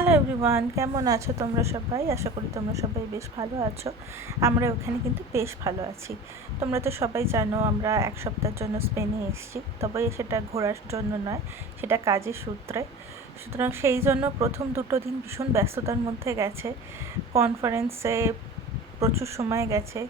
Hello everyone, কেমন আছো তোমরা সবাই? আশা করি তোমরা সবাই বেশ ভালো আছো। আমরা ওখানে কিন্তু বেশ ভালো আছি। তোমরা তো সবাই জানো আমরা এক সপ্তাহের জন্য স্পেনে এসেছি, তবে সেটা ঘোরার জন্য নয়, সেটা কাজের সূত্রে। সুতরাং সেই জন্য প্রথম দুটো দিন ভীষণ ব্যস্ততার মধ্যে গেছে। কনফারেন্সে প্রচুর সময় গেছে,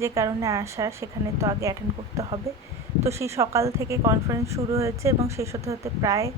যে কারণে আসা, সেখানে তো আগে অ্যাটেন্ড করতে হবে। তো সেই সকাল থেকে কনফারেন্স শুরু হয়েছে এবং শেষ হতে হতে প্রায়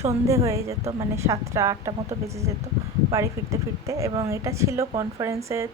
সন্ধে হয়ে যেত, মানে 7টা-8টা মতো বেজে যেত বাড়ি ফিরতে ফিরতে। এবং এটা ছিল কনফারেন্সের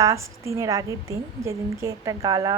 লাস্ট দিনের আগের দিন, যেদিনকে একটা গালা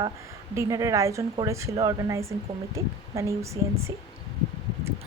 ডিনারের আয়োজন করেছিল অর্গানাইজিং কমিটি, মানে ইউসিএনসি।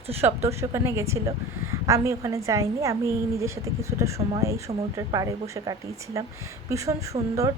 তো সপ্তর্ষি ওখানে গেছিলো, আমি ওখানে যাইনি। আমি নিজের সাথে কিছুটা সময় এই সমুদ্রের পাড়ে বসে কাটিয়েছিলাম। ভীষণ সুন্দর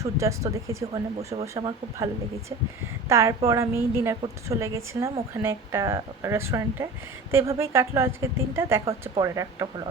সূর্যাস্ত দেখেছি ওখানে বসে বসে, আমার খুব ভালো লেগেছে। তারপর আমি ডিনার করতে চলে গেছিলাম ওখানে একটা রেস্টুরেন্টে। তো এভাবেই কাটলো আজকের দিনটা। দেখা হচ্ছে পরের একটা ভালো